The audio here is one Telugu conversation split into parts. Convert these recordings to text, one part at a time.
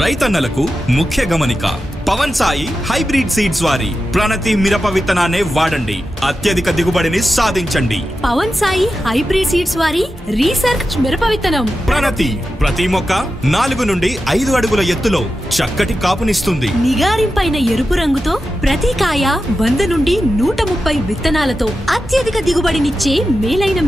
రైతన్నలకు ముఖ్య గమనిక. పవన్ సాయి హైబ్రిడ్ సీడ్స్ వారి ప్రణతి మిరప విత్తనాన్ని వాడండి, అత్యధిక దిగుబడిని సాధించండి. పవన్ సాయి హైబ్రిడ్ సీడ్స్ వారి రీసెర్చ్ మిరప విత్తనం ప్రణతి ప్రతి మొక్క 4 నుండి 5 అడుగుల ఎత్తులో చక్కటి కాపునిస్తుంది. నిగారింపైన ఎరుపు రంగుతో ప్రతి కాయ 100 నుండి 130 విత్తనాలతో అత్యధిక దిగుబడినిచ్చే మేలైన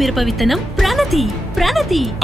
మిరప విత్తనం ప్రణతి.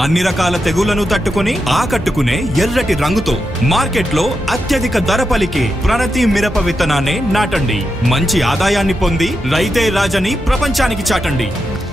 అన్ని రకాల తెగుళ్లను తట్టుకుని ఆకట్టుకునే ఎర్రటి రంగుతో మార్కెట్లో అత్యధిక ధర పలికే ప్రణతి మిరప విత్తనాన్ని నాటండి. మంచి ఆదాయాన్ని పొంది రైతే రాజని ప్రపంచానికి చాటండి.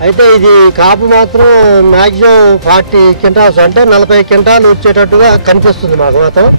అయితే ఇది కాపు మాత్రం మాక్సిమం 40 క్వింటాల్స్ అంటే 40 క్వింటాలు వచ్చేటట్టుగా కనిపిస్తుంది మాకు. మాత్రం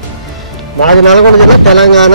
మాది నల్గొండ జిల్లా, తెలంగాణ,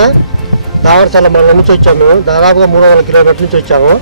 దావరచల్ల మండలం నుంచి వచ్చాము. మేము దాదాపుగా 300 కిలోమీటర్ల నుంచి వచ్చాము.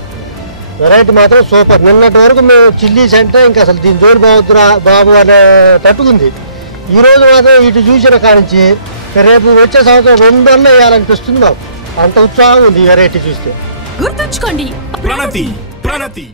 వెరైటీ మాత్రం సూపర్. నిన్నటి వరకు మేము చిల్లీస్ అంటే ఇంకా అసలు దీని జోరు బాగుతురా బాబు అనే తట్టుకుంది. ఈరోజు మాత్రం ఇటు చూసిన కానించి రేపు వచ్చే సంవత్సరం 2 నెలలు వేయాలనిపిస్తుంది మాకు. అంత ఉత్సాహం ఉంది ఈ వెరైటీ చూస్తే. గుర్తుంచుకోండి, ప్రణతి.